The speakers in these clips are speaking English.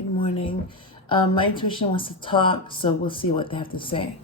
Good morning. My intuition wants to talk, so we'll see what they have to say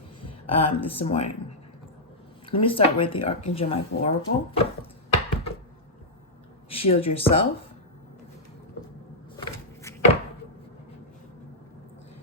this morning. Let me start with the Archangel Michael Oracle. Shield yourself.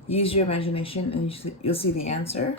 Use your imagination and you'll see the answer.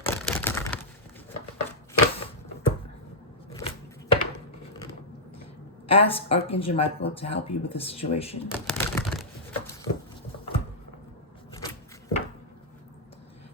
Ask Archangel Michael to help you with the situation.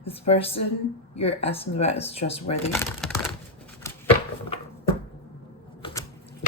This person you're asking about is trustworthy.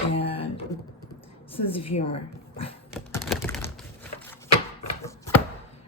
And sense of humor.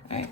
Alright.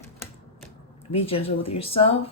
Be gentle with yourself.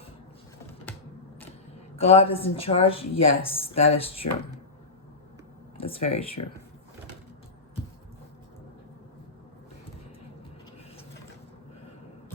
God is in charge. Yes, that is true. That's very true.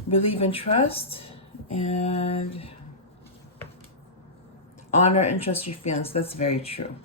Believe and trust, and honor and trust your feelings. That's very true.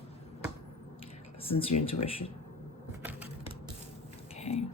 Listen to your intuition. Okay.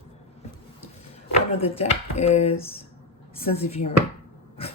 One of the deck is sense of humor. All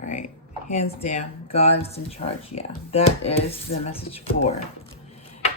right. Hands down. God is in charge. Yeah. That is the message for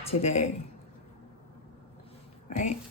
today. Right?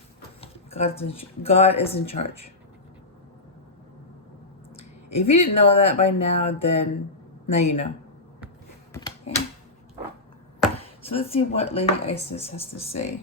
God is in charge. If you didn't know that by now, then now you know. Okay. So let's see what Lady Isis has to say.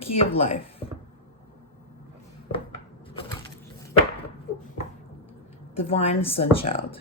Key of Life. Divine Sunchild.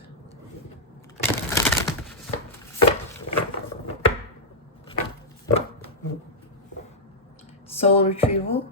Soul Retrieval.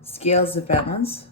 Scales of Balance.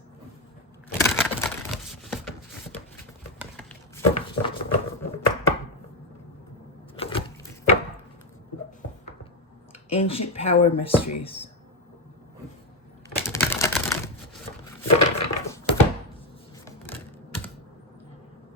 Ancient Power Mysteries.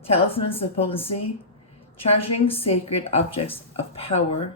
Talismans of Potency. Charging sacred objects of power.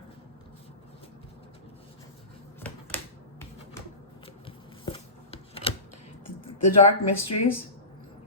The Dark Mysteries.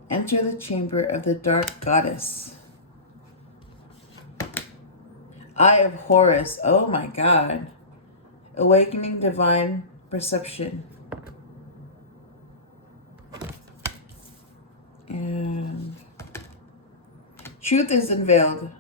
Enter the chamber of the Dark Goddess. Eye of Horus. Oh my God. Awakening Divine Perception. And Truth is Unveiled.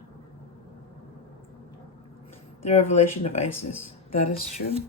The Revelation of Isis. That is true.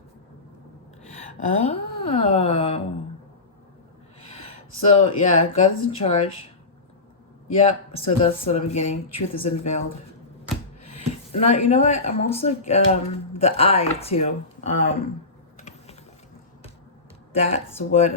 Oh. So, yeah, God is in charge. Yep, so that's what I'm getting. Truth is unveiled. Now, you know what? I'm also, the eye, too. That's what,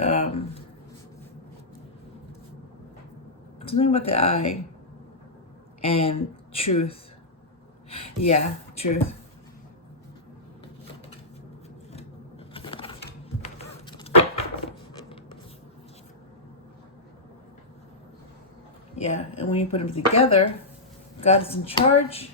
something about the eye. And truth. Yeah, truth. Yeah, and when you put them together, God is in charge.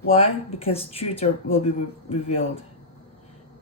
Why? Because truth will be revealed.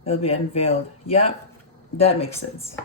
It'll be unveiled. Yep, that makes sense.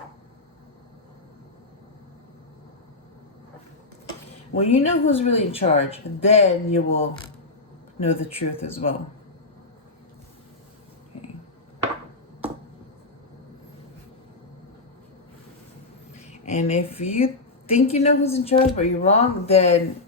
When you know who's really in charge, then you will know the truth as well. Okay. And if you think you know who's in charge, but you're wrong, then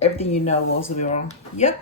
everything you know will also be wrong. Yep.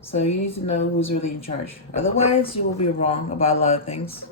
So you need to know who's really in charge. Otherwise, you will be wrong about a lot of things.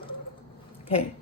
Okay.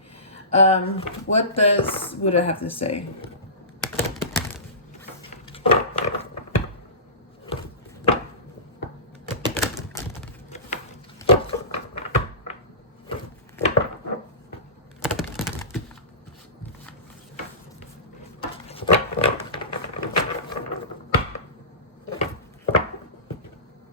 What does Buddha have to say?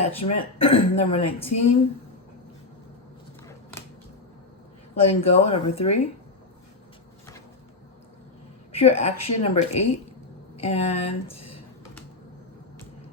Detachment, number 19. Letting go, number 3. Pure action, number 8. And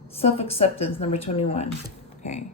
self-acceptance, number 21. Okay.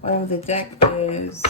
Bottom of the deck is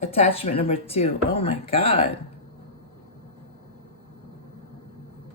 attachment, number 2. Oh my God.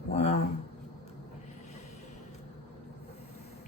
Wow.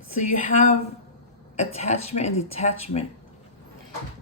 So you have attachment and detachment.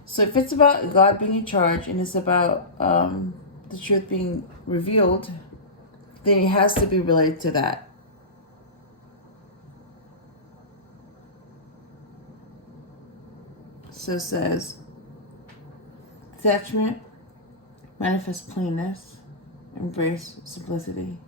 So if it's about God being in charge and it's about the truth being revealed, then it has to be related to that. So it says, detachment, manifest plainness, embrace simplicity,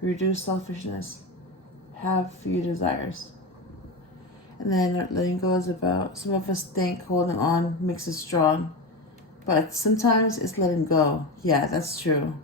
reduce selfishness, have few desires. And then letting go is about, some of us think holding on makes us strong, but sometimes it's letting go. Yeah, that's true.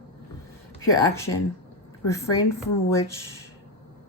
Pure action, refrain from which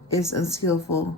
is unskillful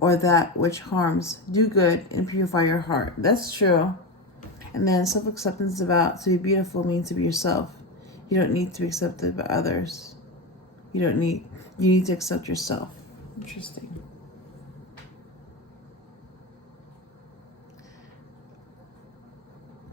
or that which harms. Do good and purify your heart. That's true. And then self-acceptance is about, to be beautiful means to be yourself. You don't need to be accepted by others. You need to accept yourself. Interesting.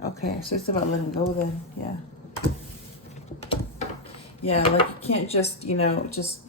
Okay, so it's about letting go then, yeah. Yeah, like you can't just, just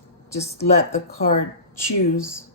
let the card choose,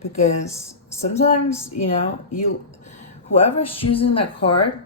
because sometimes, whoever's choosing that card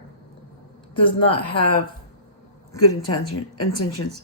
does not have good intentions.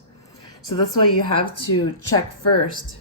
So that's why you have to check first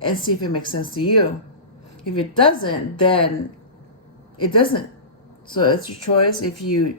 and see if it makes sense to you. If it doesn't, then it doesn't. So it's your choice if you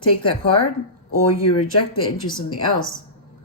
take that card or you reject it and choose something else.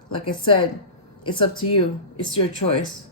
Like I said, it's up to you. It's your choice.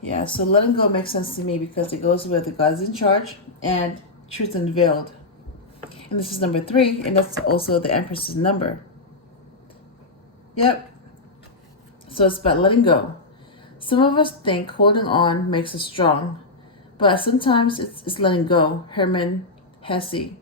Yeah, so letting go makes sense to me because it goes with the God's in charge and truth unveiled. And this is number 3, and that's also the Empress's number. Yep. So it's about letting go. Some of us think holding on makes us strong, but sometimes it's letting go. Herman Hesse.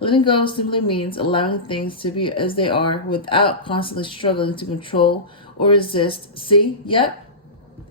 Letting go simply means allowing things to be as they are without constantly struggling to control or resist. See? Yep.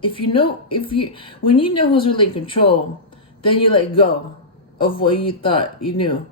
When you know who's really in control, then you let go of what you thought you knew,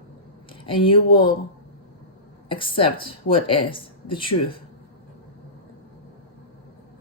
and you will accept what is the truth.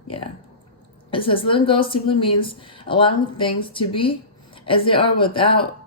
Yeah. It says letting go simply means allowing things to be as they are without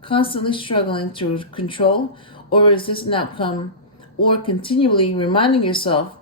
constantly struggling to control or resist an outcome, or continually reminding yourself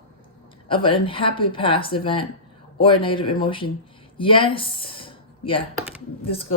of an unhappy past event or a negative emotion. Yes. Yeah. This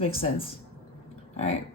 makes sense. All right.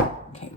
Okay.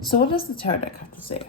So what does the tarot deck have to say?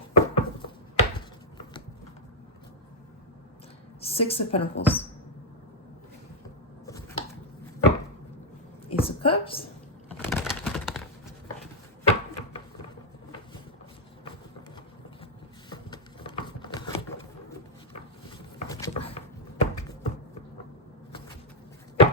6 of Pentacles. Ace of Cups.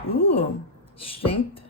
Ooh, Strength.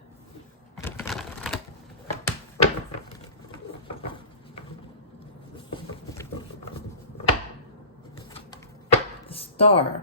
The Star.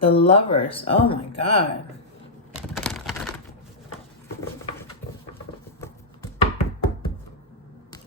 The Lovers. Oh my God.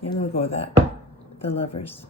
Yeah, I'm gonna go with that. The Lovers.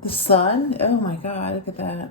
The Sun. Oh my God, look at that.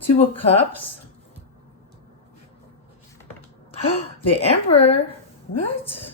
2 of Cups. The Emperor. What?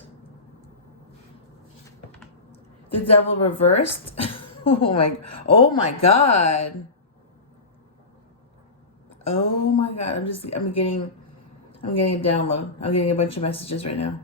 The Devil reversed. Oh my God. Oh my God. I'm getting a download. I'm getting a bunch of messages right now.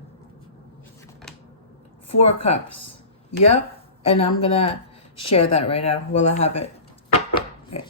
4 Cups. Yep. And I'm gonna share that right now while I have it. Okay.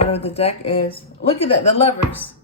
bottom of the deck is, look at that, the Lovers.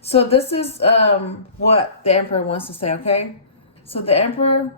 So this is what the Emperor wants to say, okay? So the Emperor,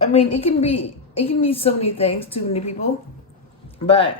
I mean, it can mean so many things to many people, but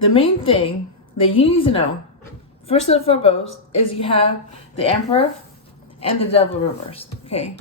the main thing that you need to know, first and foremost, is you have the Emperor and the Devil reversed, okay?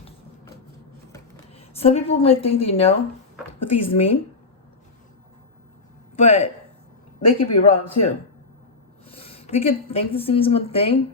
Some people might think they know what these mean, but they could be wrong too. They could think this means one thing,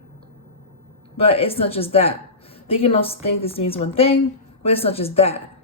but it's not just that. They can also think this means one thing, but it's not just that.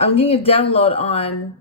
I'm getting a download on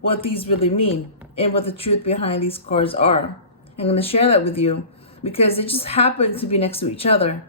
what these really mean and what the truth behind these cards are. I'm going to share that with you because they just happen to be next to each other.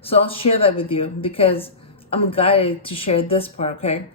So I'll share that with you because I'm guided to share this part, okay?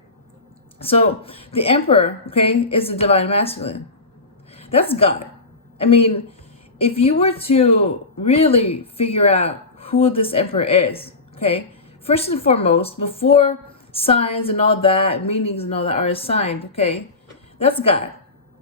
So the Emperor, okay, is the divine masculine. That's God. I mean, if you were to really figure out who this Emperor is, okay, first and foremost, before signs and all that, meanings and all that are assigned, okay, that's God.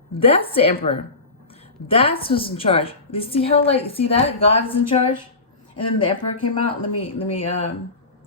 That's the Emperor. That's who's in charge. You see how, like, see that? God is in charge? And then the Emperor came out. Let me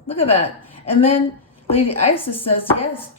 look at that. And then Lady Isis says, yes,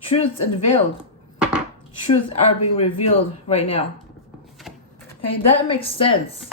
truths unveiled. Truths are being revealed right now. Okay, that makes sense.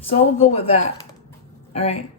So we'll go with that. All right.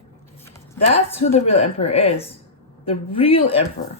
That's who the real Emperor is. The real Emperor.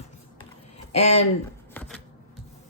And,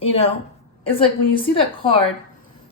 you know, it's like when you see that card,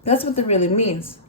that's what it really means.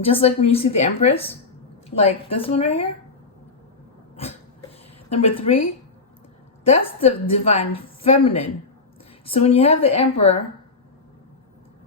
Just like when you see the Empress, like this one right here. Number 3, that's the divine feminine. So when you have the Emperor,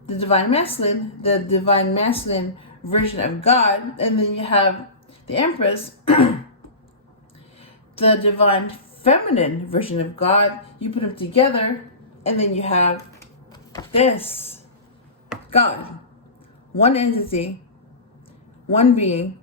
the divine masculine version of God, and then you have the Empress, the divine feminine version of God, you put them together, and then you have this God. One entity, one being,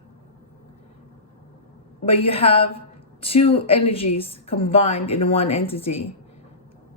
but you have two energies combined in one entity,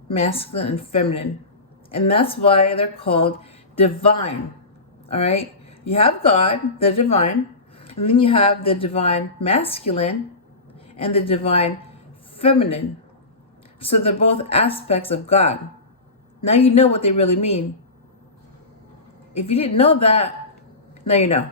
masculine and feminine. And that's why they're called divine. All right? You have God, the divine, and then you have the divine masculine and the divine feminine. So they're both aspects of God. Now you know what they really mean. If you didn't know that, now you know.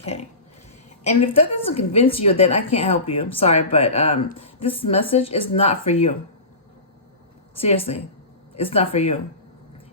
Okay. And if that doesn't convince you, then I can't help you. I'm sorry, but this message is not for you. Seriously, it's not for you.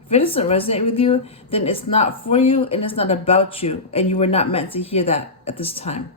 If it doesn't resonate with you, then it's not for you and it's not about you. And you were not meant to hear that at this time.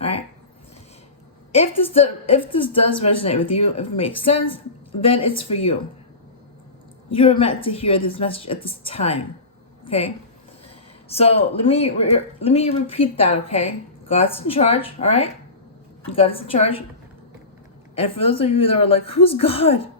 All right? If this does resonate with you, if it makes sense, then it's for you. You're meant to hear this message at this time. Okay? So let me repeat that, okay? God's in charge, all right? God is in charge. And for those of you that are like, who's God?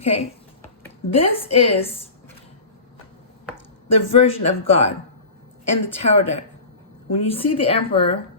Okay? This is the version of God in the Tower deck. When you see the Emperor,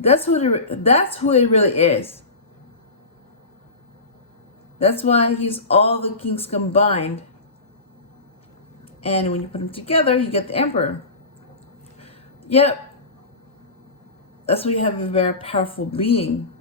that's who it really is. That's why he's all the kings combined. And when you put them together, you get the Emperor. Yep. That's why you have a very powerful being.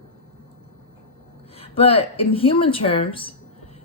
But in human terms,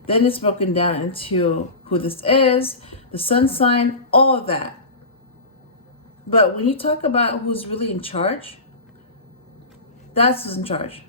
then it's broken down into who this is, the sun sign, all of that. But when you talk about who's really in charge, that's who's in charge.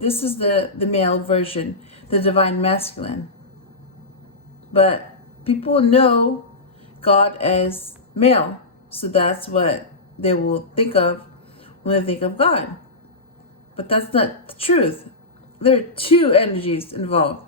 This is the male version, the divine masculine. But people know God as male, so that's what they will think of when they think of God. But that's not the truth. There are two energies involved.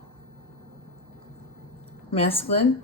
Masculine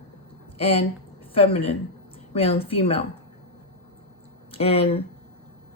and feminine, male and female. And,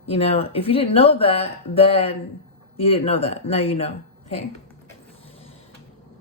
you know, if you didn't know that, then you didn't know that. Now you know, okay?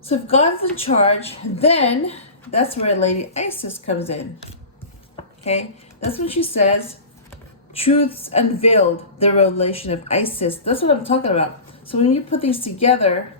So if God's in charge, then that's where Lady Isis comes in, okay? That's when she says, truths unveiled, the revelation of Isis. That's what I'm talking about. So when you put these together,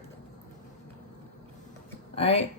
All right?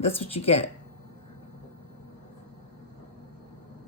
That's what you get.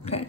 Okay.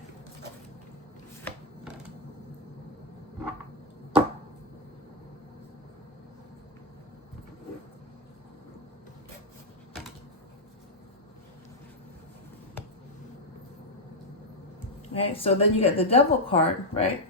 Right, so then you get the devil card, right?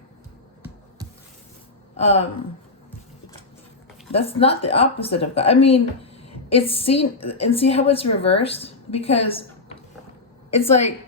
That's not the opposite of God. I mean, it's seen, and see how it's reversed? Because it's like,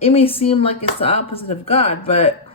it may seem like it's the opposite of God, but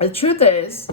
the truth is,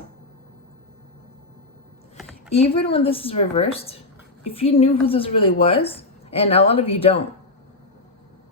even when this is reversed, if you knew who this really was, and a lot of you don't,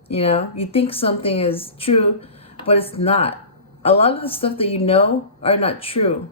you know, you think something is true, but it's not. A lot of the stuff that you know are not true.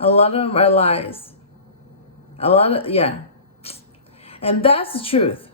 A lot of them are lies. A lot of, yeah. And that's the truth.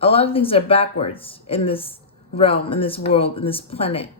A lot of things are backwards in this realm, in this world, in this planet.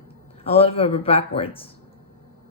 A lot of them are backwards.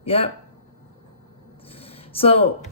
Yep. So,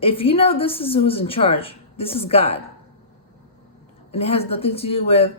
if you know this is who's in charge, this is God. And it has nothing to do with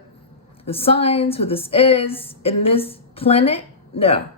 the signs, who this is, in this planet, no.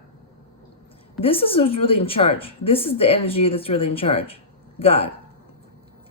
This is who's really in charge. This is the energy that's really in charge. God.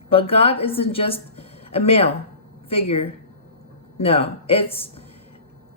But God isn't just a male figure. No. It's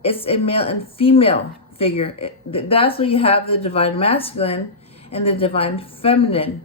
a male and female figure. That's where you have the divine masculine and the divine feminine.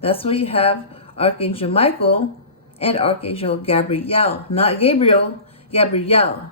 That's where you have Archangel Michael and Archangel Gabriel. Not Gabriel, Gabriel.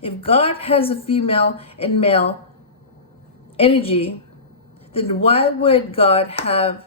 If God has a female and male energy, then why would God have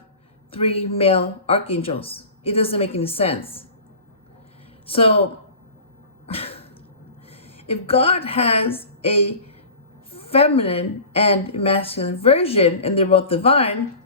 3 male archangels? It doesn't make any sense. So, if God has a feminine and masculine version, and they're both divine,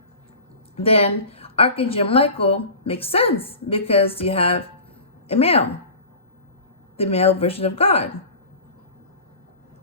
then Archangel Michael makes sense, because you have a male, the male version of God.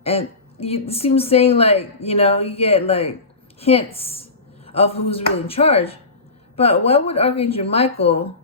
And you seem saying, like, you know, you get like hints of who's really in charge. But why would Archangel Michael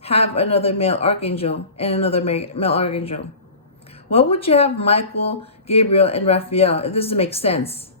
have another male archangel and another male archangel? Why would you have Michael, Gabriel, and Raphael? It doesn't make sense.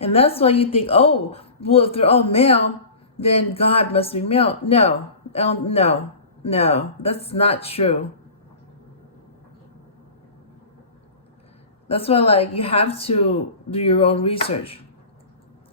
And that's why you think, oh, well, if they're all male, then God must be male. No, no, that's not true. That's why, like, you have to do your own research.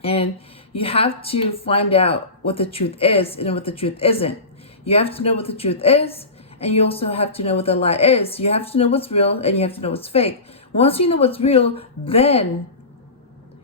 And you have to find out what the truth is and what the truth isn't. You have to know what the truth is, and you also have to know what the lie is. You have to know what's real, and you have to know what's fake. Once you know what's real, then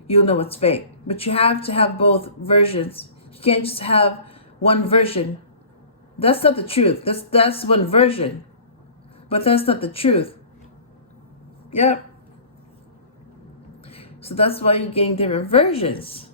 you'll know what's fake. But you have to have both versions. You can't just have one version. That's not the truth. That's one version. But that's not the truth. Yep. So that's why you're getting different versions.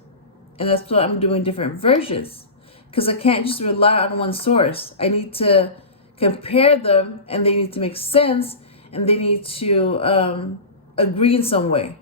And that's why I'm doing different versions. Because I can't just rely on one source. I need to compare them, and they need to make sense, and they need to agree in some way.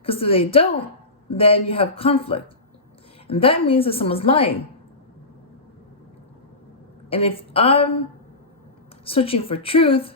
Because if they don't, then you have conflict. And that means that someone's lying. And if I'm searching for truth,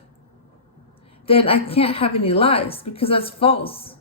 then I can't have any lies, because that's false.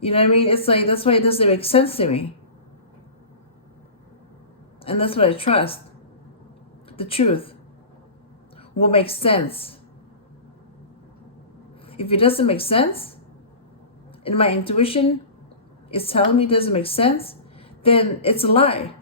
You know what I mean? It's like, that's why it doesn't make sense to me. And that's what I trust. The truth. What makes sense. If it doesn't make sense, and my intuition is telling me it doesn't make sense, then it's a lie.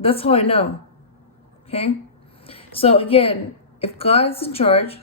That's how I know. Okay? So again, if God is in charge,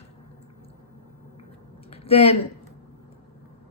then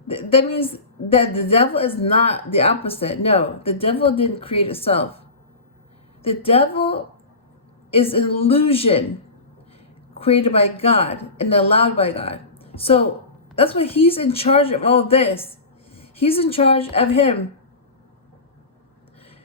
that means that the devil is not the opposite. No, the devil didn't create itself. The devil is an illusion created by God and allowed by God. So that's why he's in charge of all this. He's in charge of him.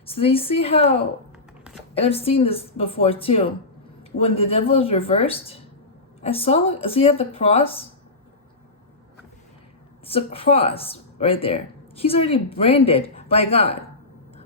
So you see how, and I've seen this before too, when the devil is reversed, I saw, so you have the cross. It's a cross right there. He's already branded by God,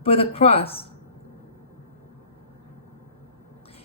by the cross.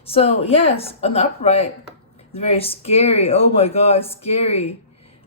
So yes, on the upright, it's very scary. Oh my God, scary.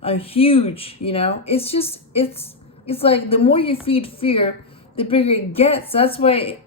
Huge, you know. It's just, it's like the more you feed fear, the bigger it gets. That's why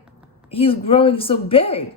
he's growing so big,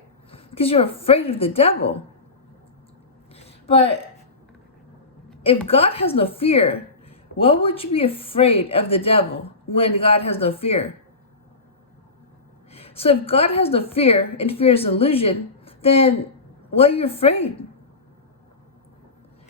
because you're afraid of the devil. But if God has no fear, what would you be afraid of the devil when God has no fear? So if God has no fear, and fear is an illusion, then why are you afraid?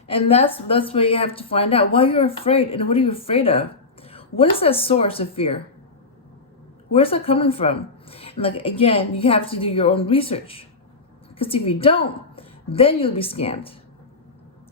And that's what you have to find out. Why you're afraid, and what are you afraid of? What is that source of fear? Where's that coming from? And like, again, you have to do your own research. Because if you don't, then you'll be scammed.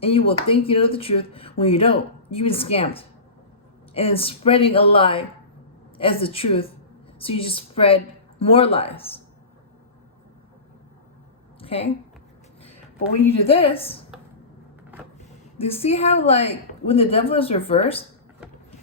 And you will think you know the truth when you don't. You've been scammed. And then spreading a lie as the truth. So you just spread more lies. Okay? But when you do this, you see how, like, when the devil is reversed,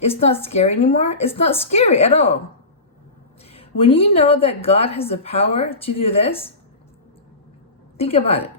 it's not scary anymore? It's not scary at all. When you know that God has the power to do this, think about it.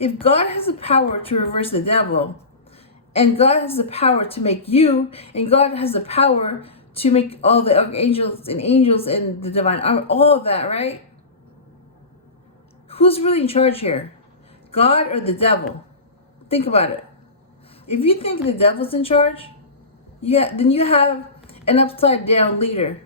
If God has the power to reverse the devil, and God has the power to make you, and God has the power to make all the archangels and angels and the divine armor, all of that, right? Who's really in charge here? God or the devil? Think about it. If you think the devil's in charge, then you have an upside down leader.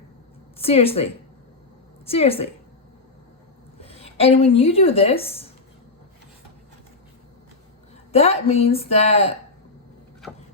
Seriously. Seriously. And when you do this, that means that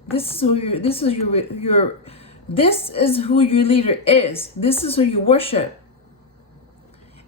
this is who your leader is. This is who you worship.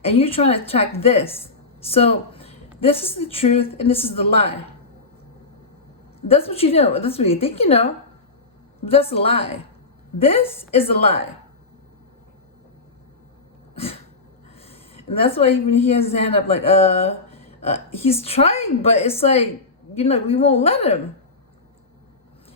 And you're trying to attack this. So this is the truth and this is the lie. That's what you know. That's what you think you know. But that's a lie. This is a lie. And that's why even he has his hand up like, he's trying, but it's like, you know, we won't let him.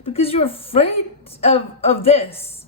Because you're afraid of this.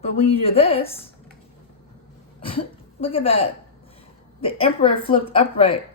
But when you do this, look at that. The emperor flipped upright,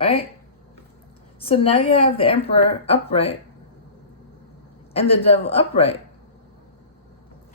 right? So now you have the emperor upright and the devil upright.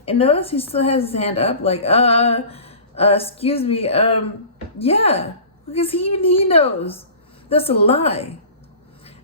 And notice he still has his hand up like, excuse me, yeah. Because he knows that's a lie.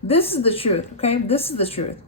This is the truth, okay? This is the truth.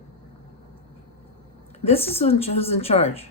This is who's in charge.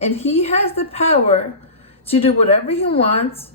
And he has the power to do whatever he wants,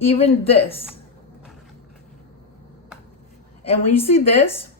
even this. And when you see this,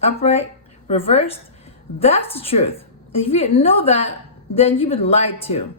upright, reversed, that's the truth. And if you didn't know that, then you've been lied to.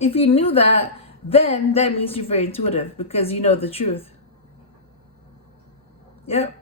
If you knew that, then that means you're very intuitive because you know the truth. Yep.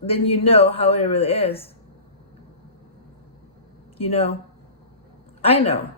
Then you know how it really is. You know. I know.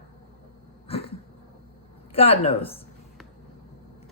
God knows.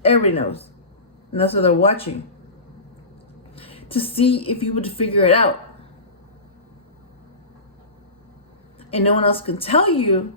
Everybody knows. And that's why they're watching. To see if you would figure it out. And no one else can tell you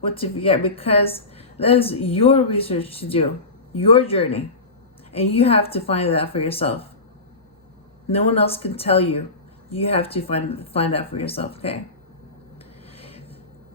what to figure out because that is your research to do. Your journey. And you have to find that for yourself. No one else can tell you. You have to find out for yourself, okay?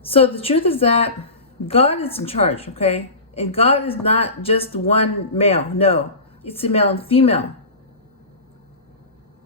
So the truth is that God is in charge, okay? And God is not just one male. No, it's a male and female.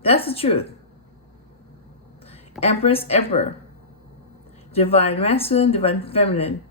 That's the truth. Empress, emperor. Divine masculine, divine feminine.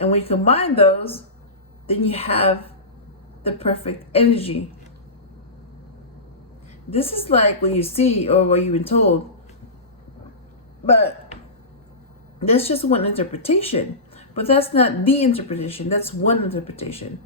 And when you combine those, then you have the perfect energy. This is like what you see or what you've been told. But that's just one interpretation. But that's not the interpretation. That's one interpretation.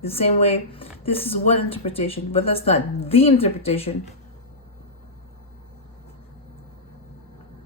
The same way, this is one interpretation, but that's not the interpretation.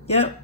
Yep.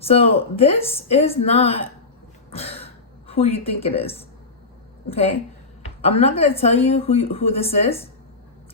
So this is not who you think it is. Okay? I'm not going to tell you who this is.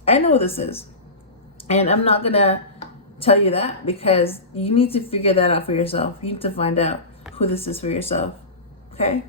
I know who this is. And I'm not going to tell you that because you need to figure that out for yourself. You need to find out who this is for yourself. Okay?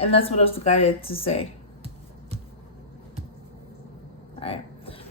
And that's what I was guided to say. All right.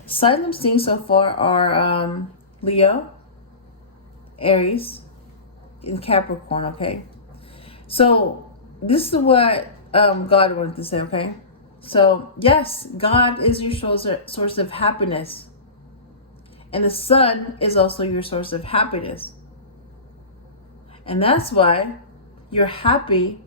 Signs I'm seeing so far are Leo, Aries, and Capricorn, okay? So this is what God wanted to say, okay? So yes, God is your source of happiness. And the sun is also your source of happiness. And that's why you're happy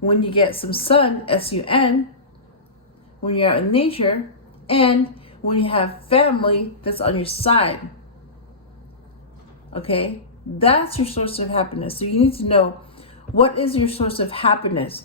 when you get some sun, S-U-N, when you're out in nature, and when you have family that's on your side. Okay? That's your source of happiness. So you need to know, what is your source of happiness?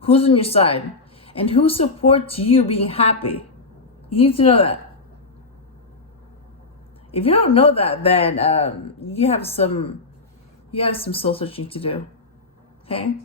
Who's on your side? And who supports you being happy? You need to know that. If you don't know that, then you have some soul searching to do. Okay?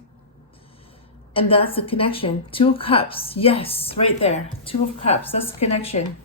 And that's the connection. 2 of Cups. Yes, right there. 2 of Cups. That's the connection.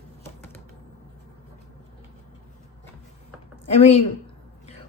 I mean,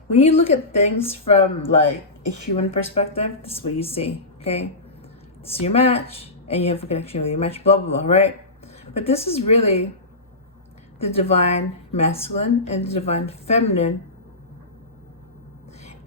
when you look at things from like a human perspective, this is what you see. Okay? This is your match, and you have a connection with your match, blah, blah, blah, right? But this is really the divine masculine and the divine feminine.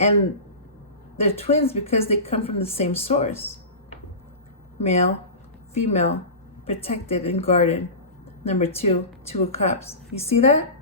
And they're twins because they come from the same source. Male, female, protected and guarded. Number 2, 2 of Cups. You see that?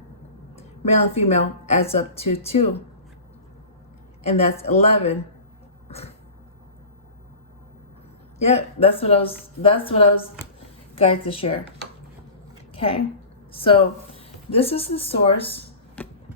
Male and female adds up to 2. And that's 11. Yep, that's what I was guided to share. Okay? So this is the source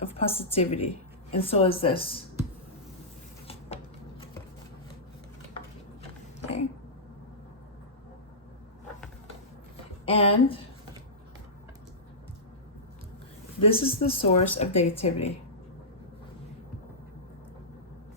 of positivity. And so is this. Okay? And this is the source of negativity.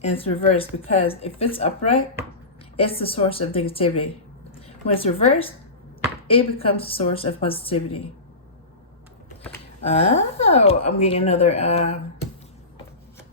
And it's reversed because if it's upright, it's the source of negativity. When it's reversed, it becomes the source of positivity. Oh, I'm getting another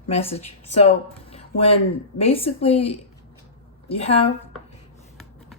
message. So when basically you have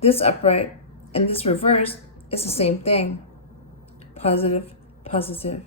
this upright and this reversed, it's the same thing. Positive, positive.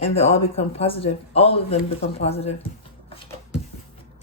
And they all become positive. All of them become positive.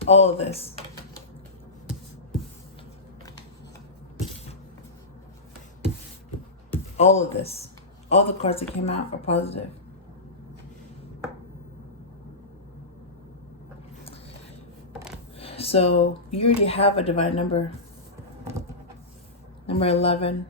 All of this. All of this. All the cards that came out are positive. So you already have a divine number. Number 11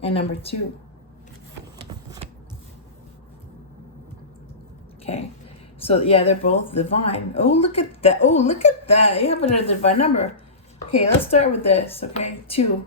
and number 2. Okay. So yeah, they're both divine. Oh, look at that. Oh, look at that. You have another divine number. Okay, let's start with this. Okay, 2.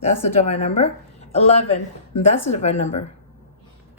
That's the divine number. 11. That's the divine number.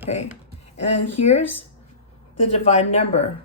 Okay. And then here's the divine number.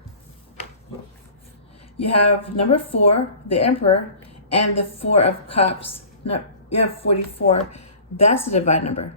You have number 4, the Emperor, and the 4 of Cups. No, you have 44. That's the divine number.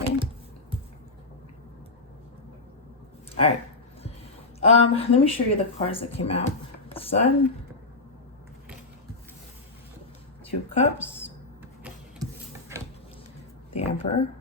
Okay. All right. Let me show you the cards that came out. Sun, 2 Cups, the Emperor,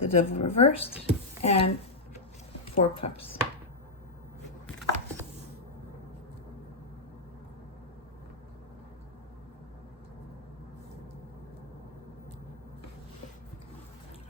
the Devil reversed, and 4 Cups.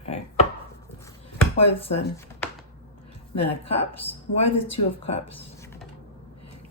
Okay. Why the Sun? 9 of Cups. Why the 2 of Cups?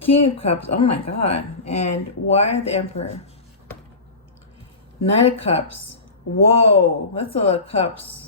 King of Cups. Oh my God. And why the Emperor? 9 of Cups. Whoa, that's a lot of cups.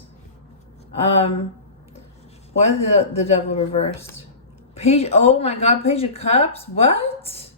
Why the Devil reversed? Page. Oh my God, Page of Cups. What?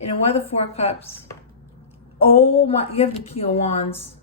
And why the 4 of Cups? Oh my. You have the King of Wands.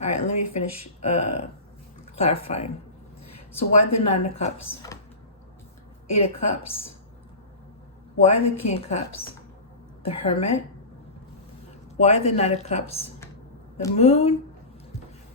All right, let me finish clarifying. So why the 9 of Cups? 8 of Cups. Why the King of Cups? The Hermit. Why the 9 of Cups? The Moon.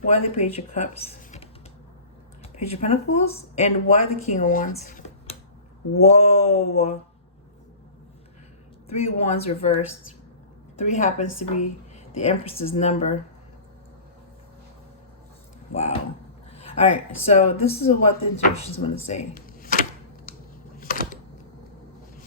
Why the Page of Cups? Page of Pentacles. And why the King of Wands? Whoa. 3 Wands reversed. 3 happens to be the Empress's number. Wow. All right, so this is what the intuition's going to say.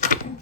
Okay.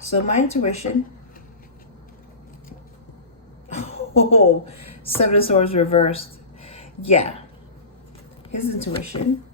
So my intuition. Oh, 7 of Swords reversed. Yeah. His intuition.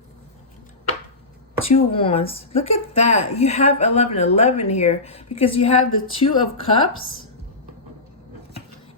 2 of Wands. Look at that. You have 11-11 here because you have the 2 of Cups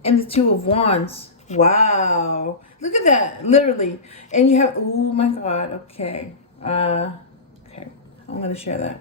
and the 2 of Wands. Wow. Look at that. Literally. And you have, oh my God. Okay. Okay. I'm going to share that.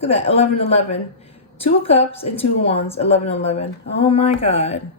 Look at that. 11-11. 2 of Cups and 2 of Wands. 11-11. Oh my God.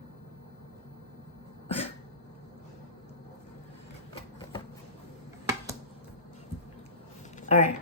All right.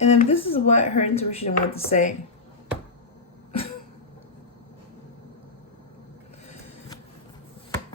And then this is what her intuition wanted to say.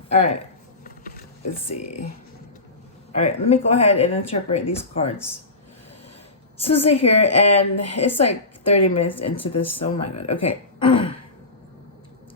All right. Let's see. All right. Let me go ahead and interpret these cards. So sit here, and it's like 30 minutes into this. Oh my God. Okay.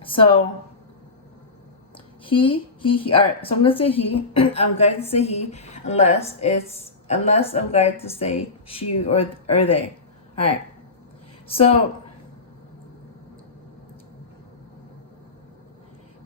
So he. All right. So I'm gonna say he. I'm going to say he, unless I'm going to say she or they. All right. So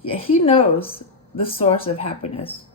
yeah, he knows the source of happiness.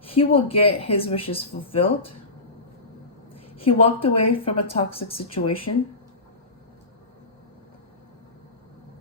He will get his wishes fulfilled. He walked away from a toxic situation.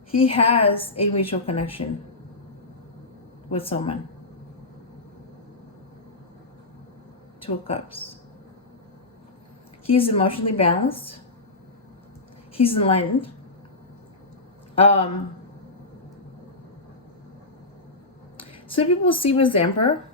He has a mutual connection with someone. 2 of Cups. He's emotionally balanced. He's enlightened. Some people see him as the Emperor.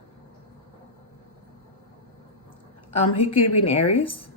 He could be an Aries.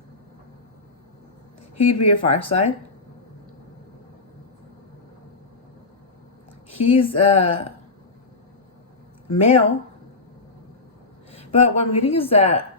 He could be a fire sign. He's a male. But what I'm reading is that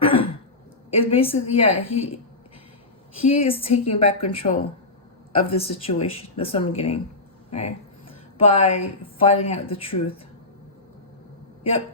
it's basically, yeah, he is taking back control of the situation. That's what I'm getting, right? By finding out the truth. Yep,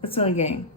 that's what I'm getting.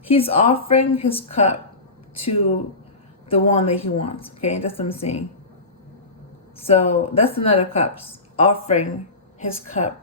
He's offering his cup to the one that he wants. Okay, that's what I'm saying. So that's the Knight of Cups, offering his cup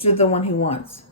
to the one he wants.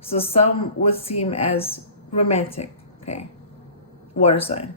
So some would see him as romantic. Okay, water sign.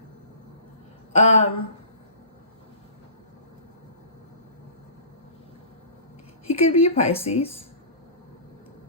He could be a Pisces,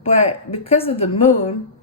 but because of the moon,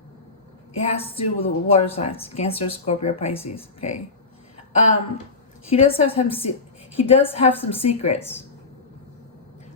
it has to do with the water signs: Cancer, Scorpio, Pisces. Okay. He does have some secrets,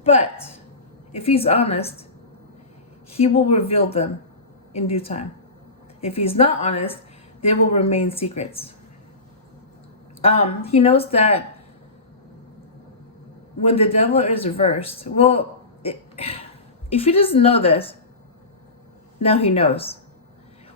but if he's honest, he will reveal them in due time. If he's not honest, they will remain secrets. He knows that when the devil is reversed, if he doesn't know this, now he knows.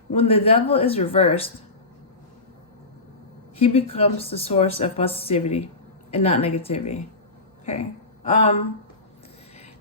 When the devil is reversed, he becomes the source of positivity and not negativity. Okay.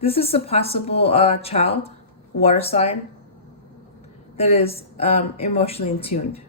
This is a possible child, water sign, that is emotionally in tuned.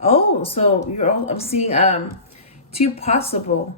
Oh, so I'm seeing 2 possible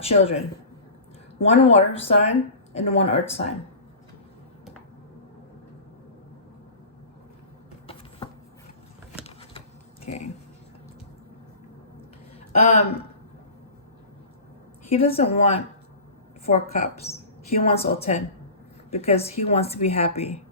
children. 1 water sign and 1 earth sign. Okay. He doesn't want 4 cups. He wants all 10 because he wants to be happy.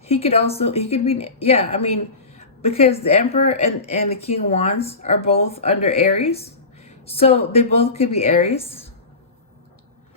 He could be, yeah, I mean, because the Emperor and the King of Wands are both under Aries. So they both could be Aries.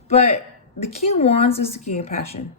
But the King of Wands is the King of Passion.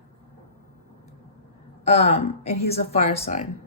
And he's a fire sign.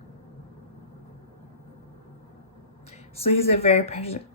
So he's a very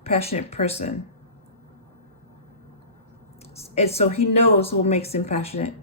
passionate person. And so he knows what makes him passionate.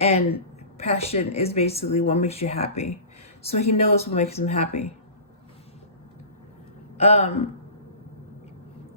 And passion is basically what makes you happy. So he knows what makes him happy.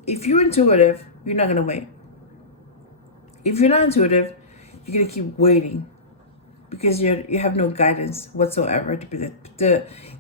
If you're intuitive, you're not going to wait. If you're not intuitive, you're going to keep waiting because you have no guidance whatsoever.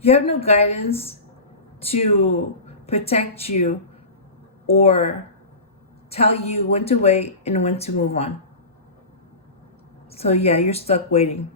You have no guidance to protect you or tell you when to wait and when to move on. So yeah, you're stuck waiting.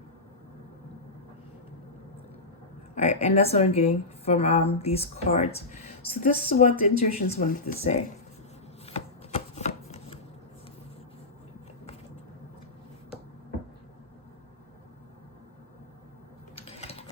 All right, and that's what I'm getting from these cards. So this is what the intuitions wanted to say.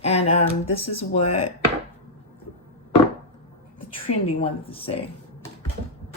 And this is what the Trinity wanted to say.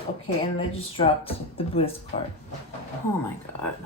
Okay, and they just dropped the Buddhist card. Oh my God.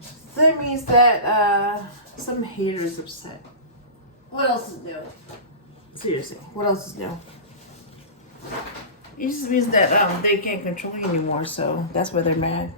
So that means that some hater is upset. What else is new? Seriously, what else is new? It just means that they can't control you anymore, so that's why they're mad.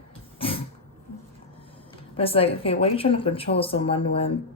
But it's like, okay, why are you trying to control someone when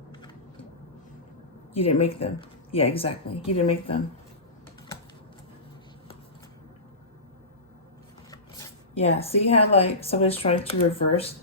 you didn't make them? Yeah, exactly. You didn't make them. Yeah, see how like somebody's trying to reverse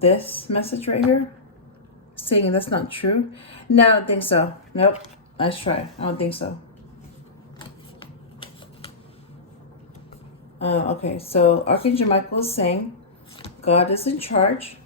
this message right here? Saying that's not true? No, I don't think so. Nope. Nice try. I don't think so. Okay, so Archangel Michael is saying God is in charge.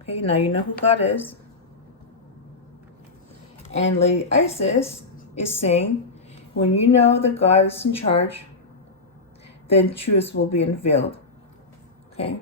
Okay, now you know who God is. And Lady Isis is saying when you know that God is in charge, then truth will be unveiled. Okay?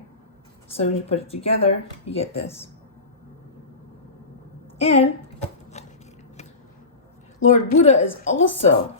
So when you put it together, you get this. And Lord Buddha is also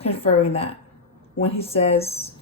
confirming that when he says,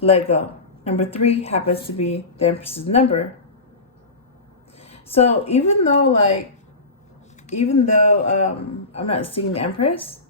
let go. Number 3 happens to be the Empress's number. So even though I'm not seeing the Empress,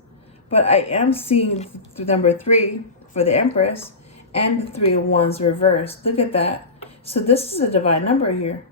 but I am seeing the number 3 for the Empress and the 3 of Wands reversed. Look at that. So this is a divine number here.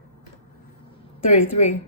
33.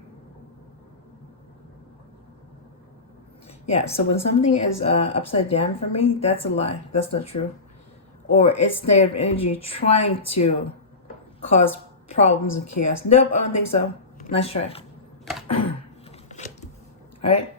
Yeah, so when something is upside down for me, that's a lie. That's not true. Or it's negative energy trying to cause problems and chaos. Nope, I don't think so. Nice try. All right.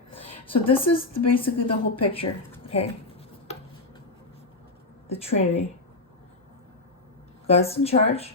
So this is basically the whole picture, okay? The Trinity. God's in charge.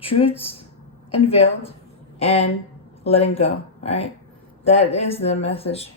Truths unveiled. And letting go, all right? That is the message.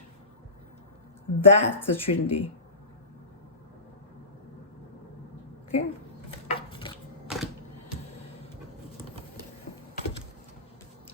That's the Trinity. Okay?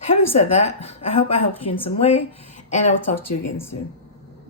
Having said that, I hope I helped you in some way, and I will talk to you again soon.